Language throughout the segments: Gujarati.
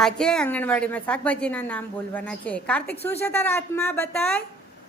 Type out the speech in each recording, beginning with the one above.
આજે આંગણવાડીમાં શાકભાજીના નામ બોલવાના છે. કાર્તિક, શું છે તારા હાથમાં? બતાય.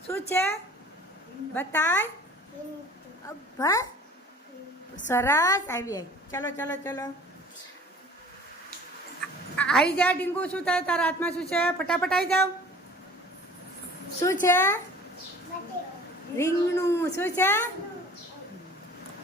શું છે? બતાય. સરસ. આવી. ચલો ચલો ચલો, આવી જા. ડીંગુ, શું થાય તારા હાથમાં? શું છે? ફટાફટ આવી જાવ. શું છે? રીંગણું. શું છે?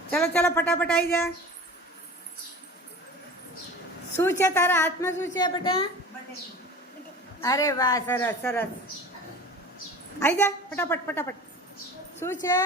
ચલો ચલો, ફટાફટ આવી જા. શું છે તારા હાથમાં? શું છે બેટા? અરે વાહ, સરસ સરસ. આવી જા ફટાફટ ફટાફટ. શું છે?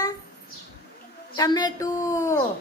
ટમેટું.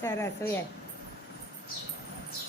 સરસ. હોય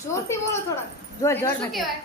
જોરથી બોલો થોડા. જોર જોર શું નથી. કહેવાય?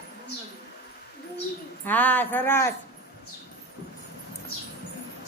હા, સરસ.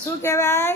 શું કહેવાય?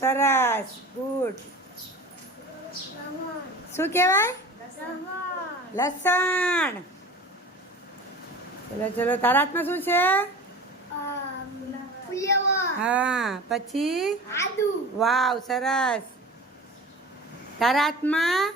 સરસ. ગુડ. શું કહેવાય? લસણ. ચલો ચલો, તારા હાથમાં શું છે? હા, પછી? વાવ, સરસ. તારા હાથમાં?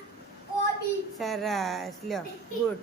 સરસ. લ્યો, ગુડ.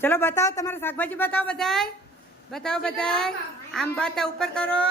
ચલો બતાવો, તમારે શાકભાજી બતાવો બધાય. બતાવો બધાય. આમ બતાવો, ઉપર કરો.